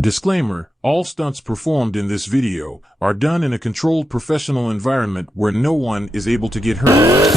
Disclaimer, all stunts performed in this video are done in a controlled professional environment where no one is able to get hurt.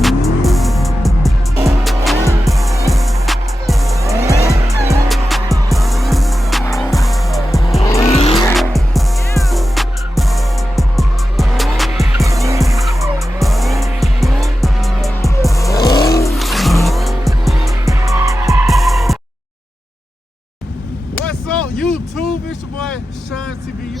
What's up, YouTube? It's your boy Sean TV. You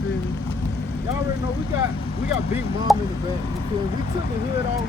feel me? Y'all already know we got Big Mom in the back. You feel me? We took the hood off.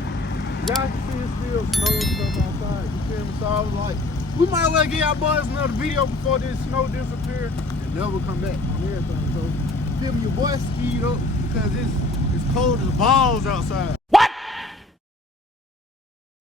Y'all can see it's still snow and stuff outside. You feel me? So I was like, we might well get our boys another video before this snow disappears and never come back on everything. So you feel me? Your boy skied up because it's cold as balls outside. What?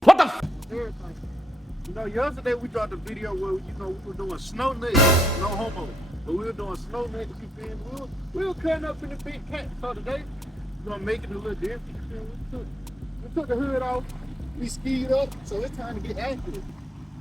What the f? Everything. You know, yesterday we dropped a video where, you know, we were doing snow nuts, no homo. But we were doing snow nuts, you feel me? We were cutting up in the big cat. So today, we're gonna make it a little different, you feel me? We took the hood off, we skied up, so it's time to get active.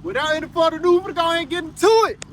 Without any further ado, we're gonna go ahead and get into it.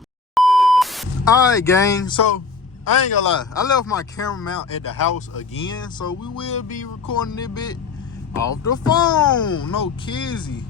Alright, gang, so I ain't gonna lie, I left my camera mount at the house again, so we will be recording this bit off the phone. No kizzy.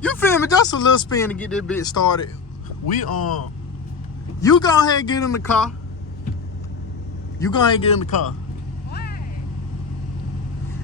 You feel me? Just a little spin to get this bit started. You go ahead and get in the car. You go ahead and get in the car. Why?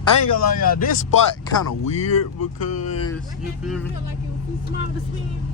I ain't gonna lie, y'all. This spot kind of weird because you feel me? Feel like it was too small to spin?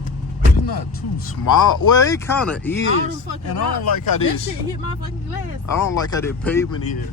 It's not too small. Well, it kind of is. And I don't like how this. That shit hit my fucking glass. I don't like how that pavement is.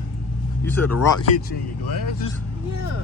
You said the rock hit you in your glasses? Yeah.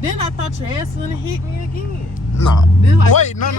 Then I thought your ass gonna hit me again. Nah. Like, wait, no.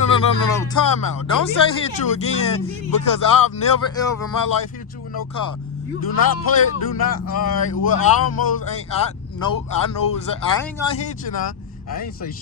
Time out. Don't say hit you again because I've never ever in my life hit you with no car. Do not play it. Do not. All right. Well, I almost ain't. I know. I ain't gonna hit you now. I ain't say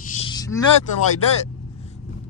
nothing like that.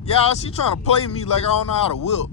Y'all, she trying to play me like I don't know how to whip.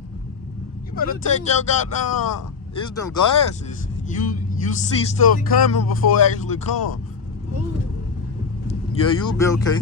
You better take your goddamn. It's them glasses. You see stuff coming before it actually come. Yeah, you'll be okay.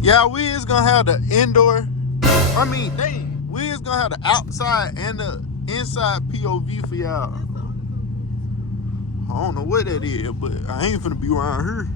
Yeah, we is gonna have the indoor. I mean, dang, we is gonna have the outside and the inside POV for y'all. I don't know what that is, but I ain't finna be around here.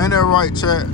Ain't that right, chat?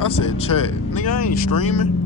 I said chat. Nigga, I ain't streaming.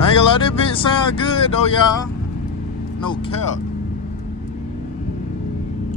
I ain't gonna lie, this bitch sound good though, y'all. No cap.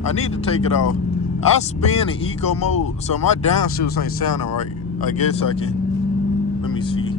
I need to take it off. I spin in eco mode, so my downshifts ain't sounding right. I guess I can. Let me see.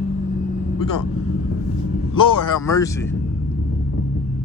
We gonna. Lord have mercy.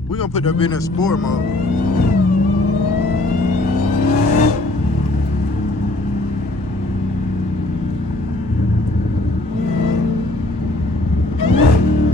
We gonna put that bitch in sport mode.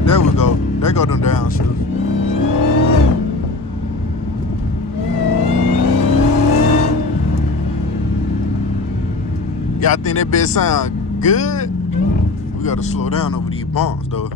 There we go. There go them downshifts. Y'all think that bitch sound good? We gotta slow down over these bumps though.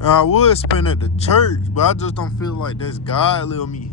I would spin at the church, but I just don't feel like that's godly of me.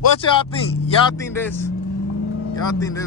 What y'all think? Y'all think that's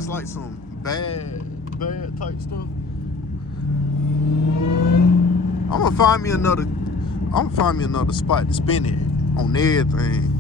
like some bad type stuff? I'm gonna find me another spot to spin it on everything.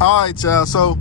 All right, y'all. So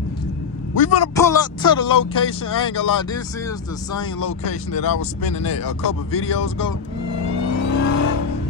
we gonna pull up to the location. I ain't gonna lie, this is the same location that I was spinning at a couple videos ago.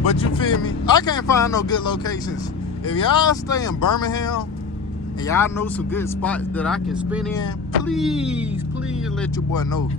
But you feel me? I can't find no good locations. If y'all stay in Birmingham and y'all know some good spots that I can spin in, please let your boy know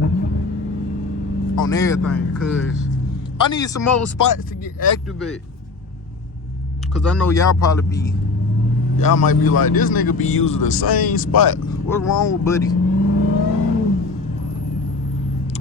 on everything, cause I need some more spots to get activated. Cause I know y'all might be like, this nigga be using the same spot. What's wrong with buddy?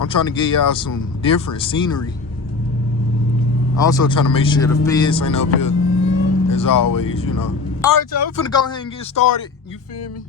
I'm trying to get y'all some different scenery. Also trying to make sure the feds ain't up here as always, you know. All right, y'all, we finna go ahead and get started. You feel me?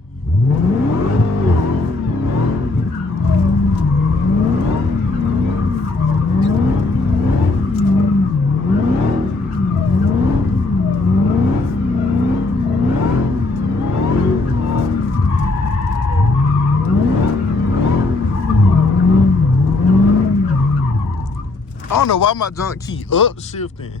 I don't know why my junk keep upshifting.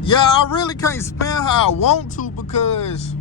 Yeah, I really can't spin how I want to because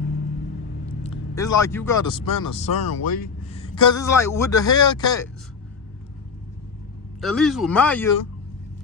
it's like you gotta spin a certain way. Cause it's like with the Hellcats, at least with my year,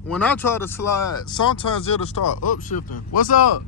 when I try to slide, sometimes it'll start upshifting. What's up?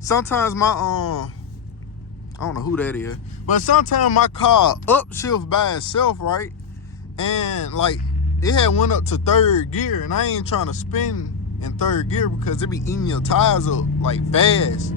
Sometimes my I don't know who that is, but sometimes my car upshift by itself, right? And like it had went up to third gear, and I ain't trying to spin in third gear because it be eating your tires up like fast.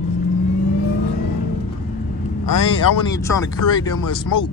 I wasn't even trying to create that much smoke.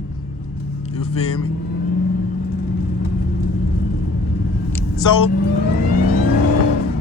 You feel me? So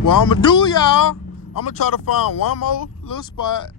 what I'm gonna do, y'all, I'm gonna try to find one more little spot.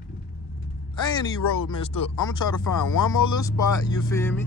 Ain't these roads messed up. I'm gonna try to find one more little spot, you feel me?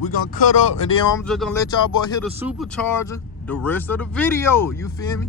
We gonna cut up and then I'm just gonna let y'all boy hit a supercharger the rest of the video, you feel me?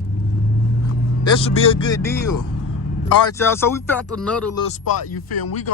That should be a good deal. All right, y'all, so we found another little spot, you feel me? We ain't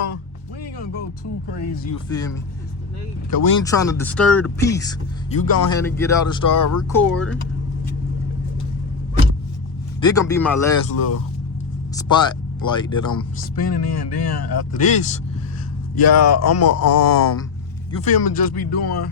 gonna go too crazy, you feel me? Cause we ain't trying to disturb the peace. You go ahead and get out and start recording. This gonna be my last little spot like that I'm spinning in. Then after this, yeah, I'ma you feel me, just be doing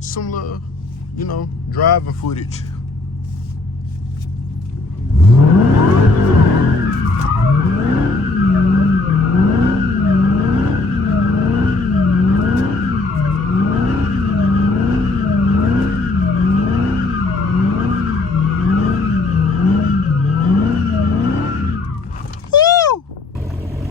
some little, you know, driving footage.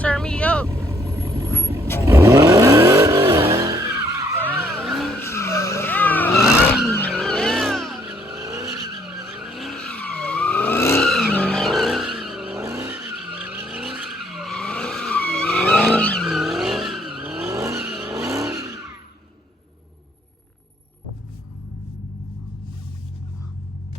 Turn me up.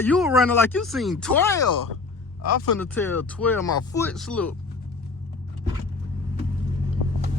You were running like you seen 12. I finna tell 12 my foot slipped.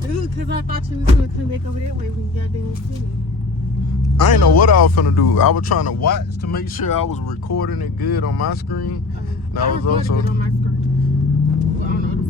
Because I thought you was going to come back over that way when you got done singing. I ain't know what I was finna do. I was trying to watch to make sure I was recording it good on my screen. And I was also on my screen. Well, on the other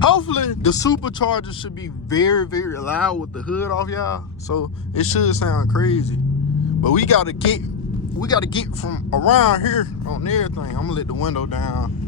side. hopefully the supercharger should be very, very loud with the hood off, y'all. So it should sound crazy. But we gotta get from around here on everything. I'm gonna let the window down.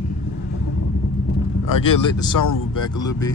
I get let the sunroof back a little bit.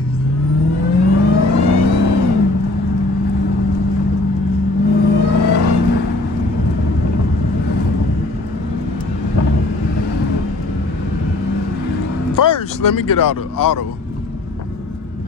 First, let me get out of auto. Oh,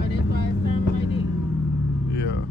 that's why it sounded like that? Yeah.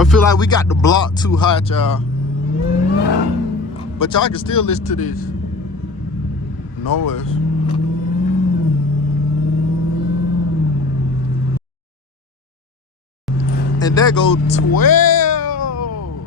I feel like we got the block too hot, y'all. But y'all can still listen to this noise. And there go 12.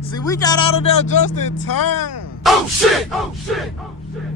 See, we got out of there just in time. Oh shit! Oh shit! Oh shit!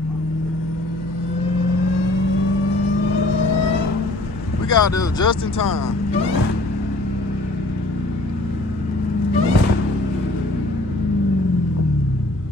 We got out there just in time.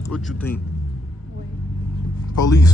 What you think? Wait. Police.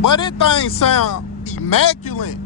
But that thing sound immaculate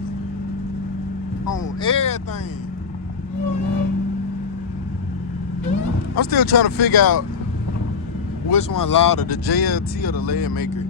on everything. I'm still trying to figure out which one louder, the JLT or the leg maker.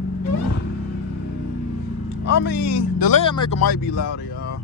I mean, the leg maker might be louder, y'all.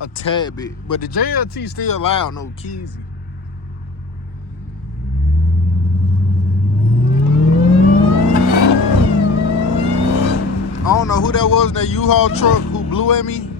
A tad bit. But the JLT still loud, no keysy. I don't know who that was in that U-Haul truck who blew at me.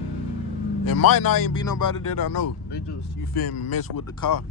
It might not even be nobody that I know. They just, you feel me, mess with the car.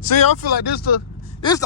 See, I feel like this the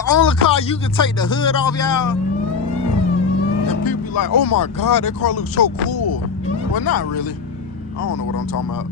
only car you can take the hood off, y'all. And people be like, oh my God, that car looks so cool. Well, not really. I don't know what I'm talking about.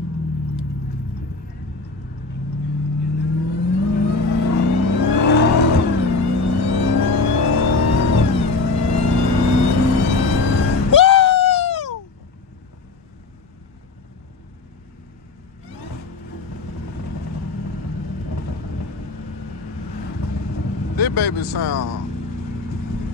That baby sound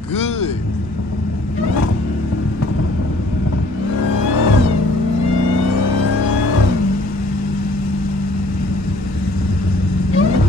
good.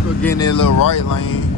Go get in that little right lane.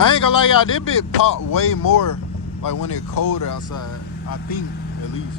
I ain't gonna lie, y'all, that bit pop way more like when it's colder outside. I think, at least.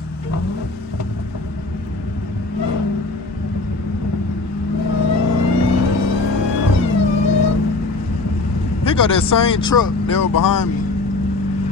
He got that same truck that was behind me.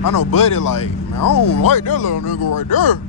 I know Buddy like, man, I don't like that little nigga right there.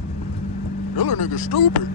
That little nigga stupid.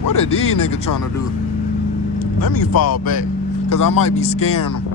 What are these niggas trying to do? Let me fall back, cause I might be scaring them.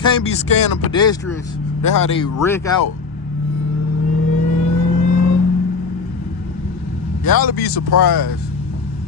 Can't be scaring the pedestrians. That's how they wreck out. Y'all be surprised.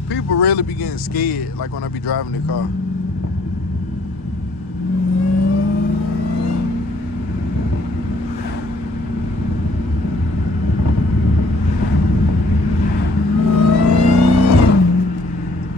People really be getting scared, like when I be driving the car.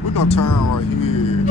We're gonna turn right here.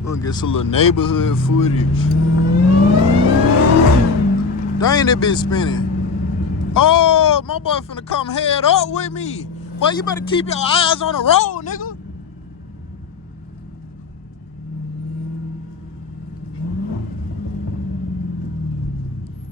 We're gonna get some little neighborhood footage. Dang, that bitch spinning. Oh, my boy finna come head up with me. Boy, you better keep your eyes on the road, nigga.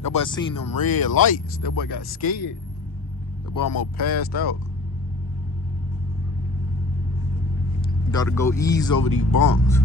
That boy seen them red lights. That boy got scared. That boy almost passed out. Gotta go ease over these bumps.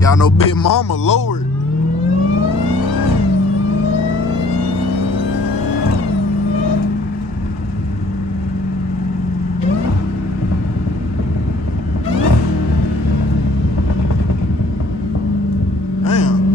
Y'all know Big Mama lowered.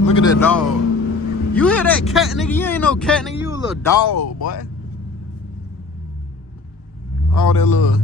Look at that dog. You hear that cat, nigga? You ain't no cat, nigga. You a little dog, boy. Oh, that little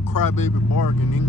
crybaby barking, nigga.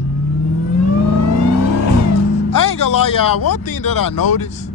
I ain't gonna lie, y'all. One thing that I noticed,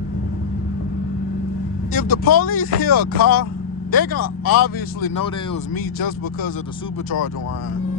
if the police hear a car, they gonna obviously know that it was me just because of the supercharger whine.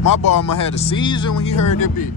My boy almost had a seizure when he heard that beat.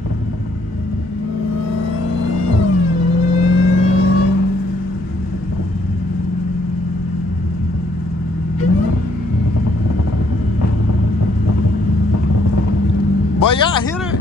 Boy, y'all hear that?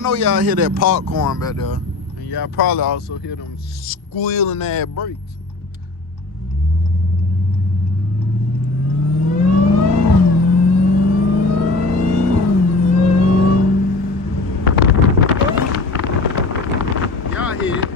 know y'all hear that popcorn back there. And y'all probably also hear them squealing ass brakes. Y'all hear it.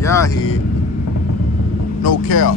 Y'all hear it. No cap.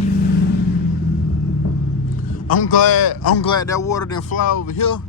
I'm glad that water didn't fly over here,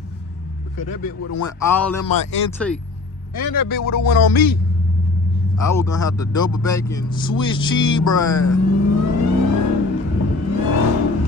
because that bit would have went all in my intake, and that bit would have went on me. I was gonna have to double back and Swiss cheese, bruh.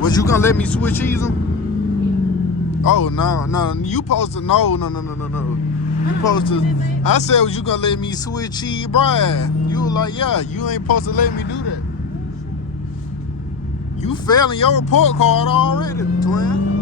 Was you gonna let me Swiss cheese them? Oh no, you supposed to no. You supposed to. I said, was you gonna let me Swiss cheese, bruh? You were like, yeah, you ain't supposed to let me do that. You failing your report card already, twin.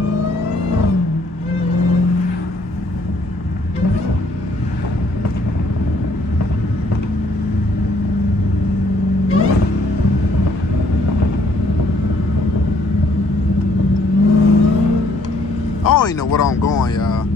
I don't even know where I'm going, y'all.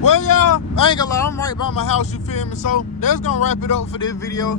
Well, y'all, I ain't gonna lie, I'm right by my house, you feel me? So that's gonna wrap it up for this video.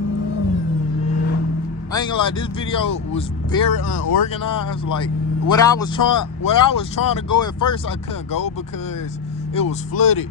I ain't gonna lie, this video was very unorganized. Like what I was trying to go at first, I couldn't go because it was flooded,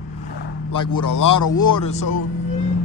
like with a lot of water. So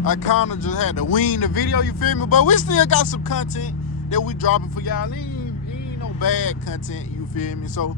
I kind of just had to wing the video, you feel me? But we still got some content that we dropping for y'all. It ain't no bad content, you feel me? So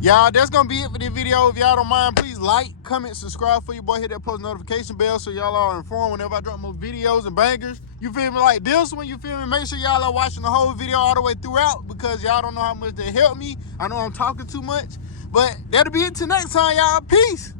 y'all, that's gonna be it for this video. If y'all don't mind, please like, comment, subscribe for your boy. Hit that post notification bell so y'all are informed whenever I drop more videos and bangers. You feel me? Like this one, you feel me? Make sure y'all are watching the whole video all the way throughout, because y'all don't know how much they help me. I know I'm talking too much, but that'll be it till next time, y'all. Peace.